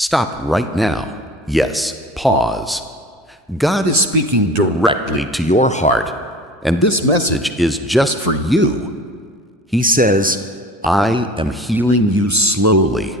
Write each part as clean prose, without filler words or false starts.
Stop right now. Yes, pause. God is speaking directly to your heart, and this message is just for you. He says, I am healing you slowly.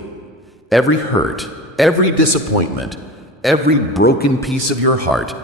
Every hurt, every disappointment, every broken piece of your heart,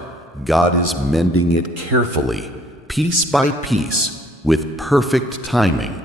God is mending it carefully, piece by piece, with perfect timing.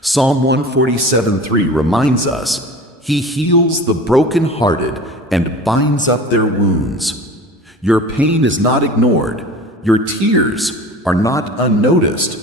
Psalm 147:3 reminds us, He heals the brokenhearted and binds up their wounds. Your pain is not ignored. Your tears are not unnoticed.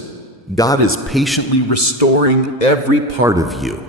God is patiently restoring every part of you.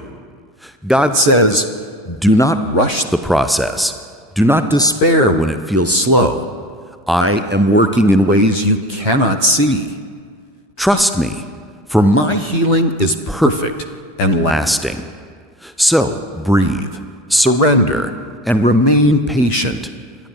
God says, do not rush the process. Do not despair when it feels slow. I am working in ways you cannot see. Trust me, for my healing is perfect and lasting. So breathe, surrender, and remain patient.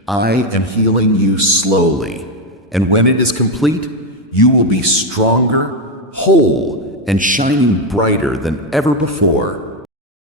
I am healing you slowly, and when it is complete, you will be stronger, whole, and shining brighter than ever before.